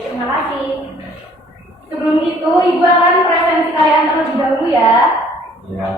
terima kasih. Sebelum itu, Ibu akan presensi kalian terlebih dahulu ya. Ya.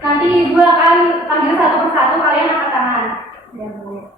Nanti Ibu akan panggil satu persatu, kalian angkat tangan. Ya, Bu.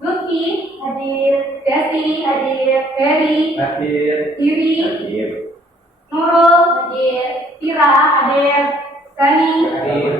Lutfi hadir, Desi hadir, Ferry Hadir. Iri Hadir. Nurul hadir, Tira hadir, Gani Hadir.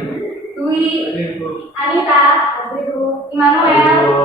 Dwi, Hadir, Bu. Anita hadir, Immanuel. Hadir, Bu.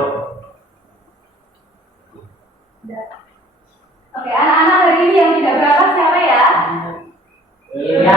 Oke, anak-anak hari ini yang tidak berangkat siapa ya? Iya.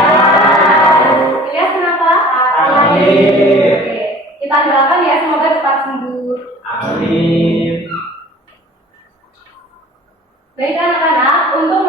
Ilyas kenapa? Hadir. Oke, kita doakan ya semoga cepat sembuh. Amin. Baik anak-anak, untuk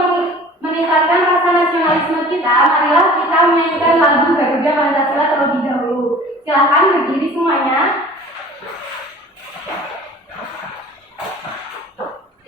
meningkatkan rasa nasionalisme kita, marilah kita menyanyikan lagu Garuda Pancasila terlebih dahulu. Silahkan berdiri semuanya.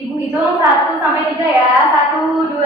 Ibu hitung 1 sampai 3 ya. 1, 2,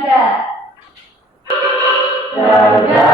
3. Garuda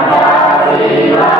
Pancasila,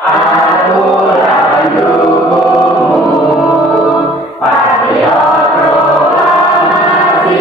aturan pendukungmu, patriot proklamasi,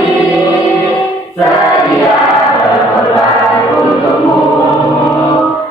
sedia berkorban untukmu.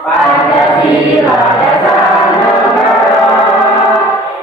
Pancasila dasar negara,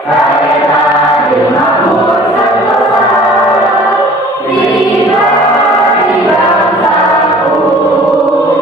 rakyat adil makmur sentosa, pribadi bangsaku.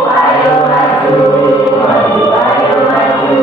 Ayo maju, maju, ayo maju,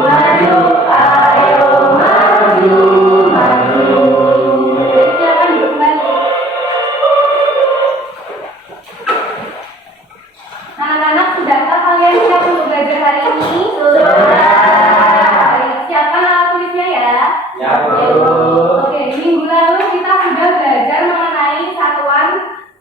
maju, ayo maju, maju. Silakan duduk kembali. Anak-anak, sudahkah kalian siap untuk belajar hari ini? Sudah. Baik, siapkan alat tulisnya ya. Ya, Bu. Oke, minggu lalu kita sudah belajar mengenai satuan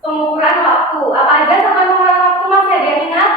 pengukuran waktu. Apa aja satuan pengukuran waktu, masih ada yang ingat?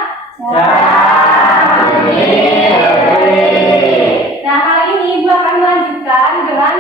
Nah, kali ini Ibu akan melanjutkan dengan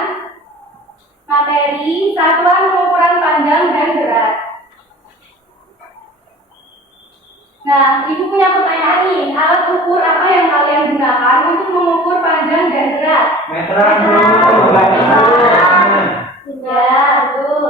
materi satuan pengukuran panjang dan berat. Nah, Ibu punya pertanyaan nih, alat ukur apa yang kalian gunakan untuk mengukur panjang dan berat? Meteran, Bu. Ya, betul.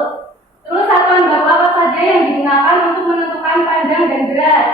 Terus satuan baku apa saja yang digunakan untuk menentukan panjang dan berat?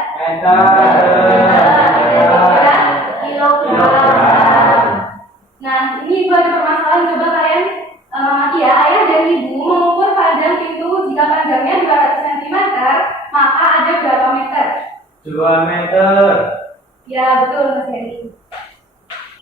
Kilogram. Nah, ini Ibu ada permasalahan, coba kalian amati ya. Ayah dan Ibu mengukur panjang pintu, jika panjangnya 200 cm, maka ada berapa meter? 2 meter. Ya, betul Mas Heri.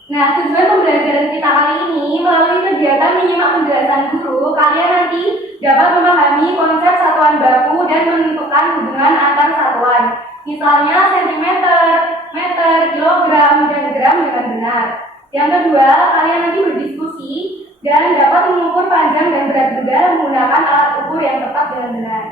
Nah, tujuan pembelajaran kita kali ini melalui kegiatan menyimak penjelasan guru, kalian nanti dapat memahami konsep satuan baku dan menentukan hubungan antar satuan. Misalnya sentimeter, meter, kilogram, dan gram dengan benar. Yang kedua, kalian nanti berdiskusi dan dapat mengukur panjang dan berat juga menggunakan alat ukur yang tepat dan benar.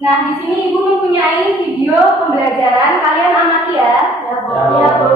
Nah, di sini Ibu mempunyai video pembelajaran, kalian amati ya. Ya, Bu.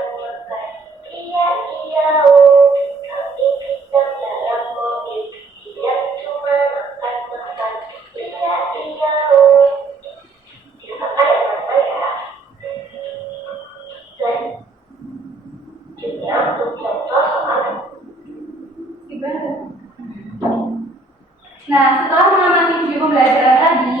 Nah, setelah mengamati video pembelajaran tadi,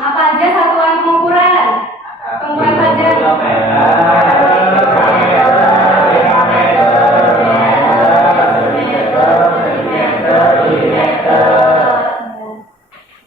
apa aja satuan pengukuran? Pengukuran panjang.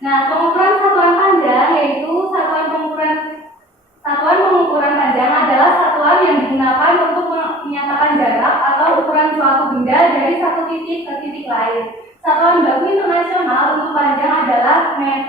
Nah, pengukuran satuan panjang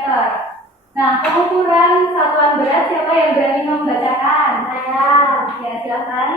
meter. Nah, pengukuran satuan berat siapa yang berani membacakan? Saya. Ya, silakan.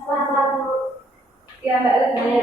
Satu. Ya, Mbak Lutfi.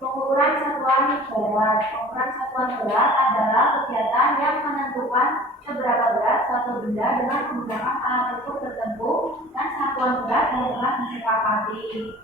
Pengukuran satuan berat. Pengukuran satuan berat adalah kegiatan yang menentukan seberapa berat suatu benda dengan menggunakan alat ukur tertentu dan satuan berat yang telah disepakati.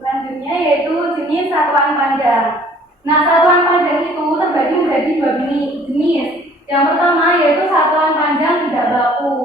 Selanjutnya yaitu jenis satuan panjang. Nah, satuan panjang itu terbagi menjadi dua jenis. Yang pertama yaitu satuan panjang tidak baku.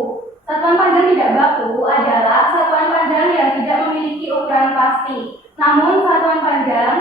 Satuan panjang tidak baku adalah satuan panjang yang tidak memiliki ukuran pasti. Namun satuan panjang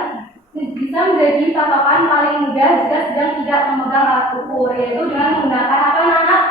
bisa menjadi patokan paling mudah jika sedang tidak memegang alat ukur, yaitu dengan menggunakan apa anak?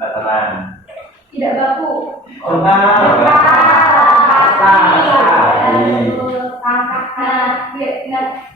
Meteran. Tidak baku. Nah,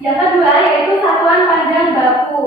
yang kedua yaitu satuan panjang baku.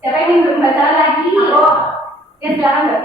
Siapa yang ingin membaca lagi? Ya, silakan Mbak.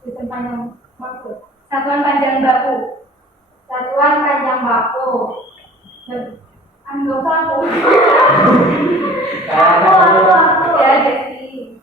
Satuan panjang baku. Satuan panjang baku. Satuan panjang baku. Anggap aku. Aku. Ya, Desi.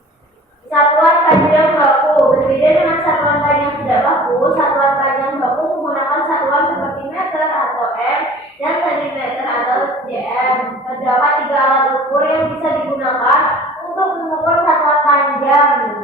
Satuan panjang baku berbeda dengan satuan panjang tidak baku. Satuan panjang baku menggunakan satuan seperti meter atau m dan sentimeter atau cm. Terdapat 3 alat ukur yang bisa digunakan untuk mengukur satuan panjang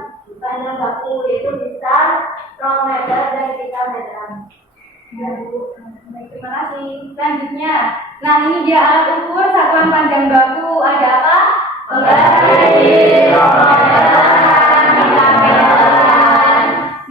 baku, yaitu misal, meter dan meteran. Baik, terima kasih. Selanjutnya, nah ini dia alat ukur satuan panjang baku. Ada apa? Penggaris.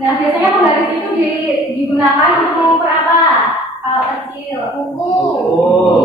Nah, biasanya penggaris itu digunakan untuk mengukur apa? Alat kecil, buku,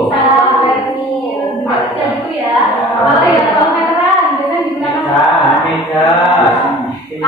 bisa kecil, juga kecil gitu ya. Kalau ya kalau meteran biasanya digunakan Meja. Itu.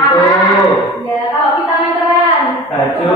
ya kalau kita meteran. Baju.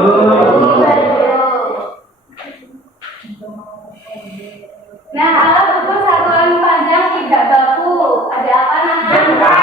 Nah, alat ukur satuan panjang tidak baku. Ada apa namanya?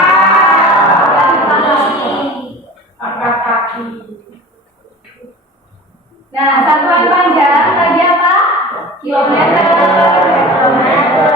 Angkat kaki. Nah, satuan panjang tadi apa? Kilometer, meter,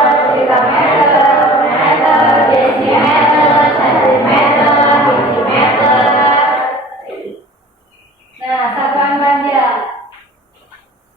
desimeter, sentimeter, decimeter. Nah, satuan panjang.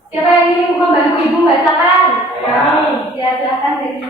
Siapa yang ingin membantu ibu bacakan? Ya, silakan Desi.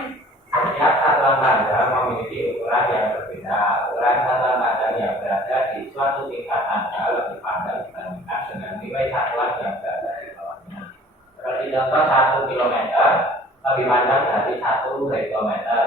Setiap satuan panjang memiliki ukuran yang berbeda. Ukuran satuan panjang yang berada di suatu tingkat angka lebih panjang dibandingkan dengan nilai satuan yang berada di bawahnya. Seperti contoh 1 kilometer lebih panjang dari 1 hektometer.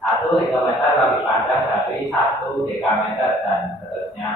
1 hektometer lebih panjang dari 1 dekameter dan seterusnya.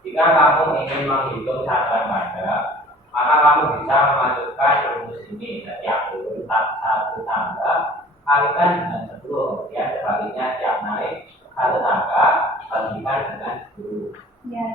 Jika kamu ingin menghitung satuan panjang, maka kamu bisa memasukkan rumus ini. Setiap turun satu tangga kalikan dengan 10, kemudian sebaliknya setiap naik satu tangga bagikan dengan 10. Ya.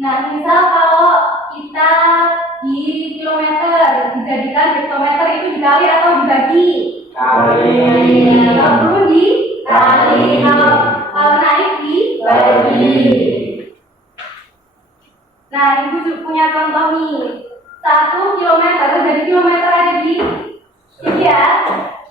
Nah, misal kalau kita di kilometer dijadikan hektometer itu dikali atau dibagi? Kali. Kalau turun dikali, kalau naik dibagi. Nah, ibu punya contoh nih. 1 kilometer, jadi kilometer ada di sini ya.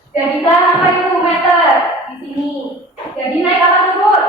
Jadikan apa itu meter di sini. Jadi naik apa turun?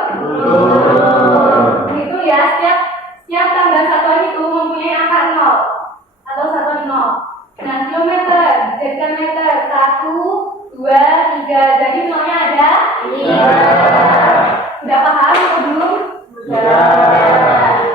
Itu ya, setiap tanggal satuan itu mempunyai angka 0 atau satuan 0. Nah, kilometer dijadikan meter 1, 2, 3. Jadi nolnya ada 5. Sudah paham atau belum?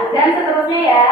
Dan seterusnya ya.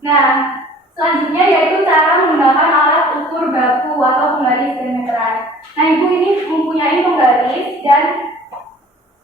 Nah, selanjutnya yaitu cara menggunakan alat ukur baku atau penggaris dan meteran. Nah, ibu ini mempunyai penggaris dan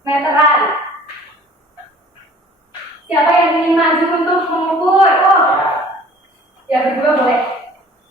meteran. Siapa yang ingin maju untuk mengukur? Ya, berdua boleh.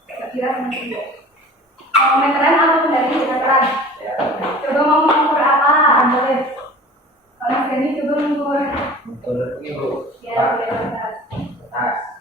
Kira-kira mau meteran atau penggaris meteran? Coba mau mengukur apa? Boleh. Kalau Mas coba mengukur. Menurut ibu. Ya, boleh. Tas.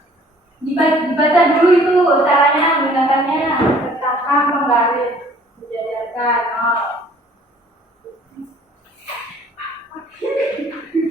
Dibaca dulu itu caranya menggunakannya. Letakkan penggaris, dijadikan 0.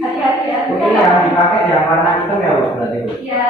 Hati-hati ya. Ini yang dipakai yang warna hitam ya Bu berarti Bu? Iya.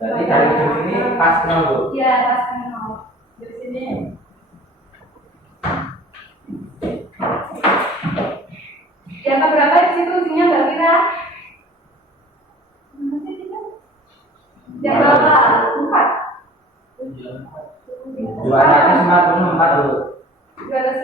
Berarti dari ujung sini pas 0 Bu? Iya, pas 0. Dari sini.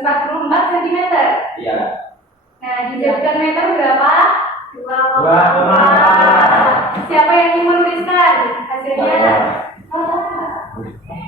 244 cm. Iya. Nah, dijadikan meter berapa? 2,4. Siapa yang ingin menuliskan hasilnya?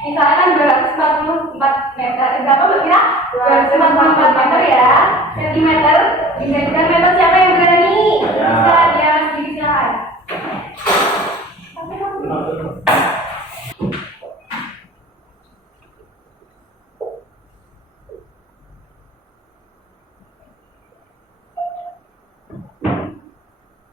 Misalkan 244 meter, berapa Mbak Kira? 244 meter ya, sentimeter. Dijadikan meter, siapa yang berani? Bisa, ya, sedikit silakan.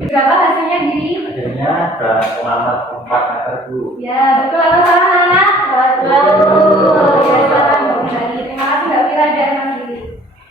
Berapa hasilnya diri? Hasilnya 2,4 meter Bu. Ya, betul atau salah anak? Betul. Ya, silakan Mbak Diri. Terima kasih Mbak Kira dan Mas Diri.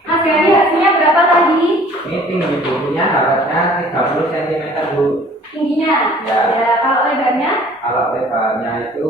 Mas Ferry, hasilnya berapa tadi? Ini tinggi bukunya harusnya 30 cm Bu. Tingginya? Ya. Kalau lebarnya? Kalau lebarnya itu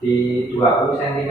di 20 cm.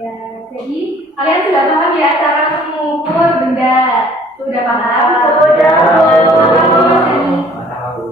Ya, jadi kalian sudah paham ya cara untuk mengukur benda? Sudah paham? Sudah. Sama Bu.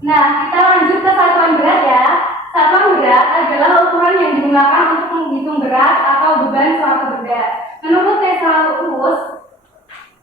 Nah, kita lanjut ke satuan berat ya. Satuan berat adalah ukuran yang digunakan untuk menghitung berat atau beban suatu benda. Menurut Thesaurus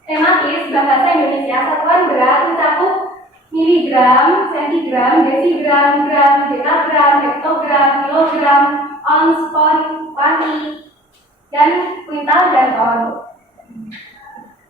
tematis bahasa Indonesia, satuan berat mencakup miligram, sentigram, desigram, gram, dekagram, hektogram, kilogram, ons, pon, panti, dan kuintal dan ton.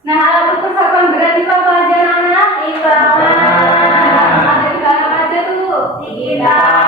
Nah, alat ukur satuan berat itu apa aja anak? Timbangan. Ada timbangan apa aja tuh? Timbangan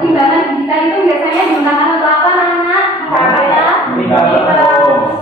timbangan digital itu biasanya digunakan untuk apa anak?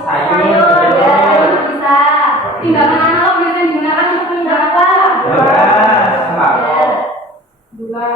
Sayur. Ya, bisa. Timbangan analog biasanya digunakan untuk menimbang apa? Gula.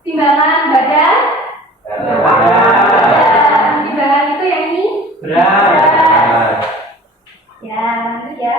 Timbangan badan? Timbangan itu yang ini? Berat. Ya, lanjut ya.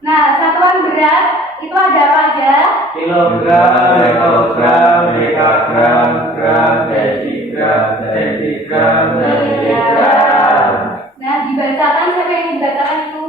Nah, satuan berat itu ada apa aja? Kilogram, hektogram, dekagram, gram, desigram, centigram, miligram. Nah, dibacakan siapa yang dibacakan itu?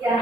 Ya,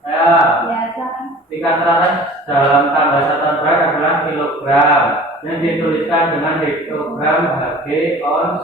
Ya, silakan. tingkat teratas dalam tambah satuan berat adalah kilogram yang dituliskan dengan hektogram, Hg, ons,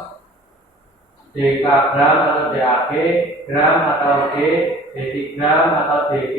dekagram atau DAG, gram atau G, desigram atau DG,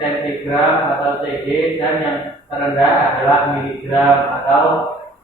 centigram atau CG, dan yang terendah adalah miligram atau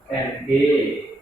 mg.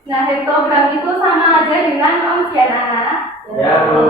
Nah, hektogram itu sama aja dengan ons ya, Nana? Ya, Bu.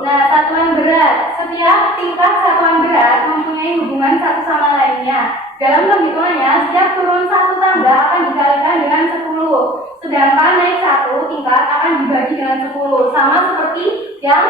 Nah, satuan berat. Setiap tingkat satuan berat mempunyai hubungan satu sama lainnya. Dalam penghitungannya, setiap turun satu tangga akan dikalikan dengan 10. Sedangkan naik satu tingkat akan dibagi dengan 10. Sama seperti yang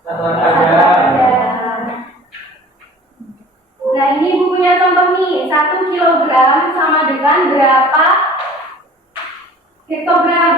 Satuan satuan tangga. berat. Nah, ini bukunya contoh nih. 1 kilogram sama dengan berapa hektogram?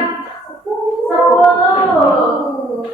10.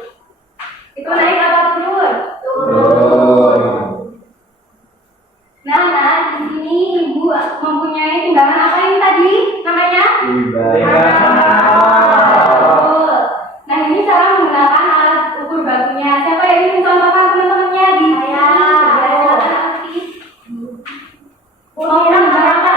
Itu naik apa turun? Turun. Nah, di sini ibu mempunyai timbangan apa ini tadi namanya? Betul. Nah, ini cara menggunakan alat ukur bakunya. Siapa yang ingin mencontohkan teman-temannya di sini? Saya. Mau timbangan apa?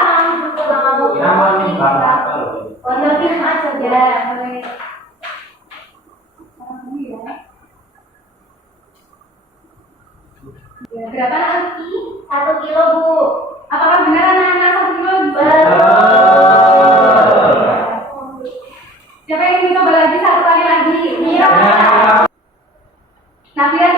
Kira mau timbang apa loh? Untuk tim aja Ya, boleh.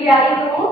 ideal itu?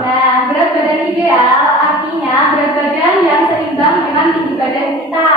Nah, berat badan ideal artinya berat badan yang seimbang dengan tinggi badan kita.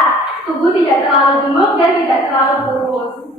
Tubuh tidak terlalu gemuk dan tidak terlalu kurus,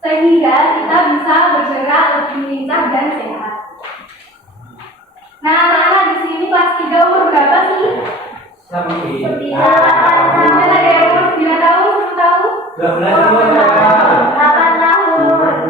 sehingga kita bisa bergerak lebih lincah dan sehat. Nah, anak-anak di sini kelas 3 umur berapa sih? 9. Ada yang umur 9 tahun, 10 tahun? 8 tahun.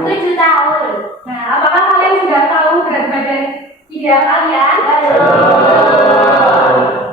7 tahun. Nah, apakah kalian sudah tahu berat badan ideal kalian?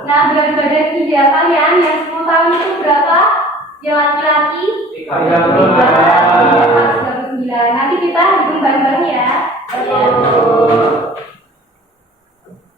Nah, berat badan ideal kalian yang 10 tahun itu berapa? Yang laki-laki? 139. Nanti kita hitung bareng-bareng ya.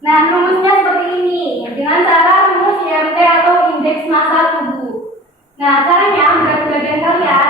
Nah, rumusnya seperti ini. Dengan cara rumus IMT atau indeks massa tubuh. Nah, caranya berat badan kalian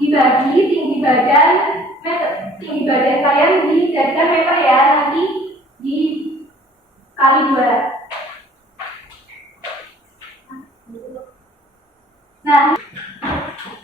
dibagi tinggi badan kalian dijadikan meter ya, nanti dikali 2.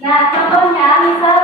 Nah, contohnya misal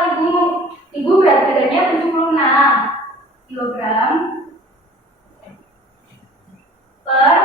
ibu berat badannya 76 kilogram per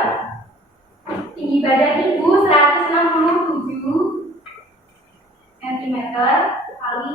tinggi badan ibu 167 cm kali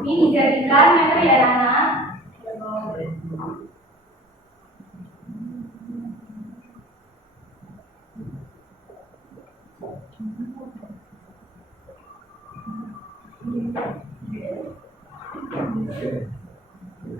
ini dijadikan meter ya anak.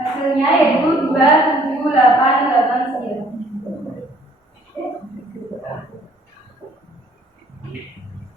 Hasilnya yaitu 27889.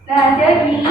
Nah, jadi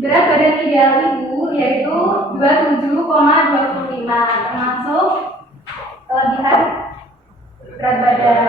berat badan ideal ibu yaitu 27,25, termasuk kelebihan berat badan.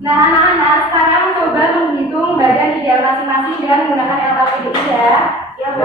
Nah, anak-anak sekarang coba menghitung badan ideal masing-masing dengan menggunakan LKPDI ya. Ya, Bu.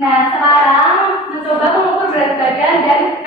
Nah, sekarang mencoba mengukur berat badan dan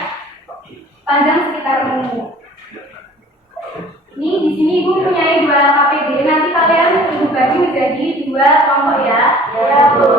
panjang sekitar umum. Ini di sini ibu punya 2 KPD. Nanti kalian ibu bagi menjadi 2 kelompok ya. Ya, Bu.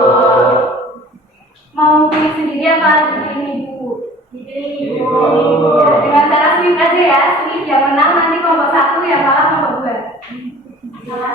Mau pilih sendiri apa pilih ibu? Pilih Ibu. Ya, dengan cara sweep aja ya. Sweep yang menang nanti kelompok 1, yang kalah kelompok 2. Dua.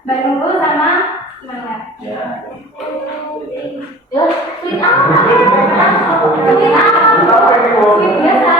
Mbak Nurul sama gimana? Ya, sweet apa? Sweep biasa.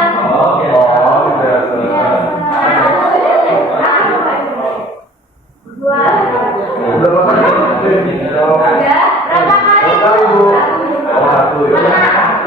Udah? Berapa kali, Bu?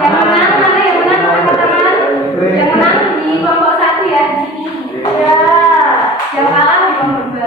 Yang menang mana yang menang angkat tangan. Yang menang di kelompok 1 ya di sini. Ya. Yang kalah di kelompok 2.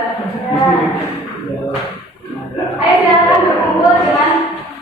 Ayo silakan berkumpul dengan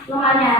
temannya.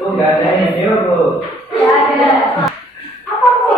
Enggak ada ini, Bu. Ya ada. Apa sih?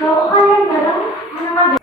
Loh, kalian bareng?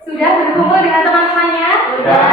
Sudah berkumpul dengan teman-temannya? Sudah.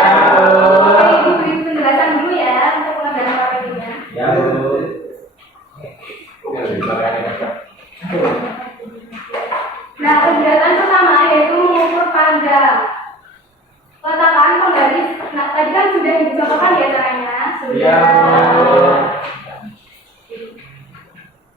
Oke, ibu beri penjelasan dulu ya untuk pengendalian KPD-nya. Ya, Bu. Nah, kegiatan pertama yaitu mengukur panjang. Letakkan penggaris. Nah, tadi kan sudah dicontohkan ya caranya. Ya, Bu.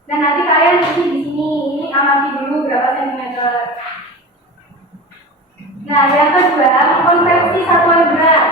Dan nanti kalian isi di sini. Ini amati dulu berapa sentimeter. Nah, yang kedua mengkonversi satuan berat.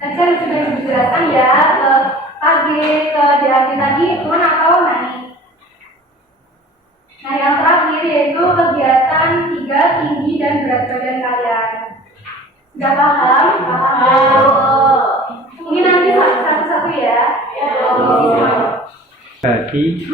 Tadi kan sudah dijelaskan ya ke KG, ke DAG tadi turun atau naik. Nah, yang terakhir yaitu kegiatan 3 tinggi dan berat badan kalian. Sudah paham? Paham. Ini nanti satu-satu ya. Bagi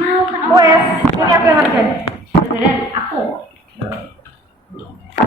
Wes, ini aku yang ngerjain. Beneran aku.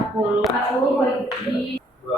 10 bagi 20,4.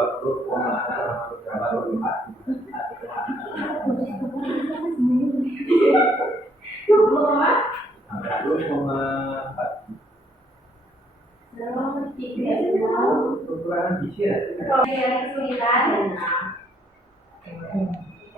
Ukuran biji ya? yang kesulitan.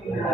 Ya,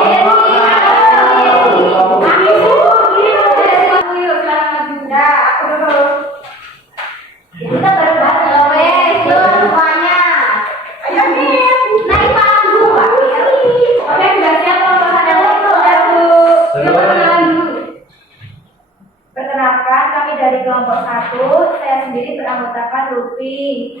dari kelompok 1, saya sendiri beranggotakan Lutfi.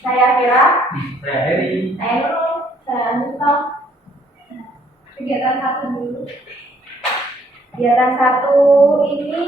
Saya Vira, Saya Heri. saya Nurul, saya Anissa. Kegiatan 1 dulu. Kegiatan 1 ini,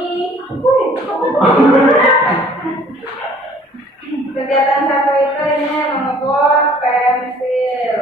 Kegiatan 1 itu ini mengukur pensil.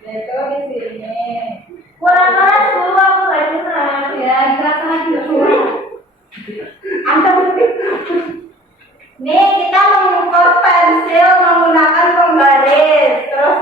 Yaitu di sini. kurang keras dulu aku nggak dengar. Ya, gerakan lagi dulu. Anda nih kita mengukur pensil menggunakan penggaris. Terus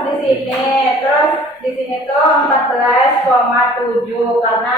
di sini tuh 14,7 karena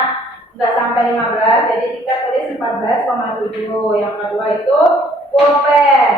nggak sampai 15, jadi kita tulis 14,7. Yang kedua itu pulpen.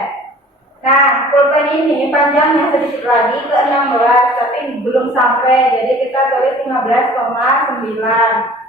Nah, pulpen ini panjangnya sedikit lagi ke 16, tapi belum sampai, jadi kita tulis 15,9.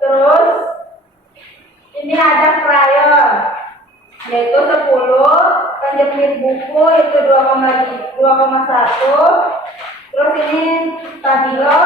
Terus ini ada krayon, yaitu 10, penjepit buku itu 2,1, terus ini stabilo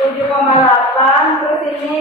7,8, terus ini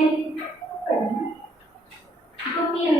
itu pin.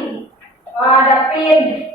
Oh, ada pin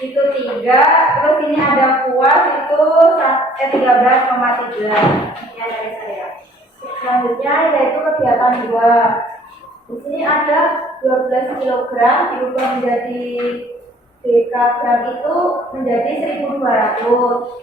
itu 3, terus ini ada kuas itu 13,3. Ya dari saya. Selanjutnya yaitu kegiatan 2. Di sini ada 12 kg diubah menjadi dekagram itu menjadi 1.200.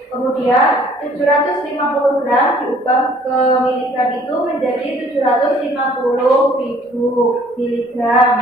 Kemudian 750 gram diubah ke miligram itu menjadi 750.000 miligram.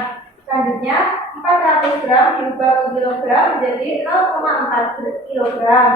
Selanjutnya 400 gram diubah ke kilogram menjadi 0,4 kilogram.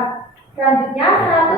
Selanjutnya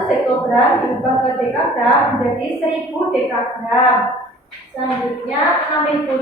100 hektogram diubah ke dekagram menjadi 1000 dekagram. Selanjutnya 6.000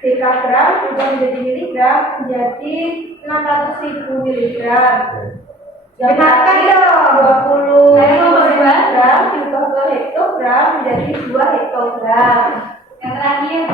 dekagram diubah menjadi miligram menjadi 600.000 miligram. Benarkah dong? 20 gram diubah ke hektogram menjadi 2 hektogram. Yang terakhir,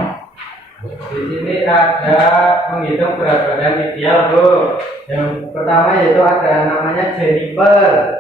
Di sini ada menghitung berat badan ideal, Bu. Yang pertama yaitu ada namanya Jennifer.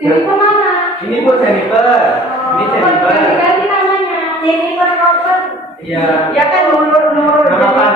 jadi kemana? Ini Bu Jennifer. Ini Jennifer. Ganti namanya. Jennifer Robert. Iya. Ya kan Nurul. Nama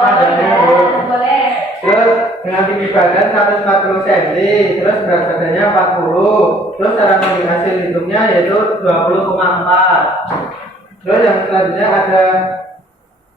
panjangnya, Bu. Boleh. Terus dengan tinggi badan 140 cm, terus berat badannya 40. Terus cara mengambil hasil hitungnya yaitu 20,4. Terus yang selanjutnya ada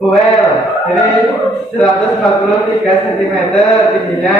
Well, ini 143 cm tingginya.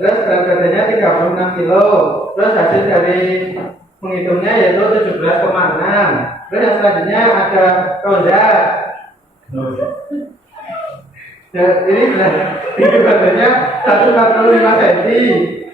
Terus berat badannya 36 kg. Terus hasil dari menghitungnya yaitu 17,6. Terus yang selanjutnya ada Roza. Dan ini tinggi badannya 145 cm.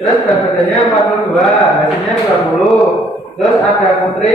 Terus berat badannya 42, hasilnya 20. Terus ada Putri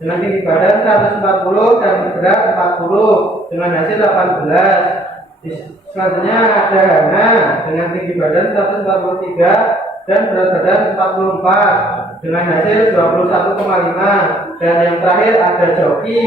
dengan tinggi badan 140 dan berat 40 dengan hasil 18. Selanjutnya ada Hana dengan tinggi badan 143 dan berat badan 44 dengan hasil 21,5. Dan yang terakhir ada Joki,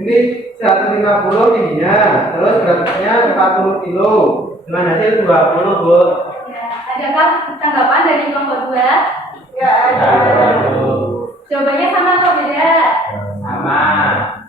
ini 150 tingginya, terus beratnya 40 kilo dengan hasil 20, Bu. Ya, adakah tanggapan dari kelompok 2? Ya ada. Jawabannya sama atau beda? Sama.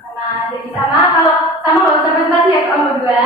Sama. Jadi sama, kalau sama nggak usah presentasi ya kelompok 2. Ya.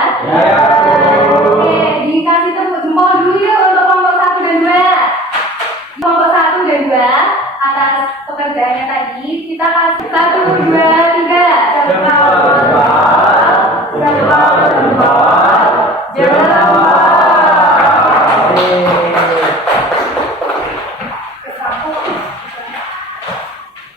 Oke, dikasih tepuk jempol dulu yuk untuk kelompok 1 dan 2. Kelompok 1 dan 2 atas pekerjaannya tadi kita kasih 1, 2, 3.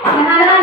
Anak-anak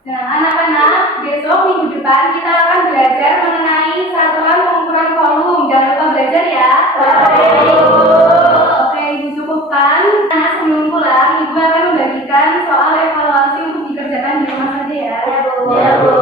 Nah, anak-anak, besok minggu depan kita akan belajar mengenai satuan pengukuran volume. Jangan lupa belajar ya. Oke, Ibu cukupkan. Nah, sebelum pulang, Ibu akan membagikan soal evaluasi untuk dikerjakan di rumah saja ya. Ya, Bu.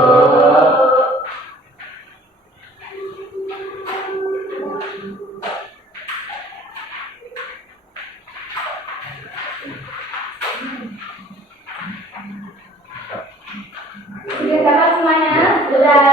Sudah dapat semuanya? Sudah.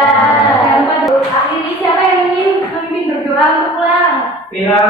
Jangan lupa akhiri siapa yang ingin memimpin berdoa untuk pulang. Pira.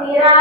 Mira.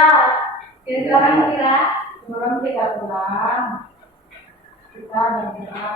Ya, silakan Kira. Sebelum kita pulang, kita berdoa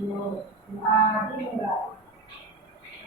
dulu. Doa dimulai.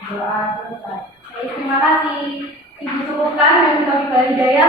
Doa selesai. Baik, terima kasih. Ibu cukupkan dan minta hidayah.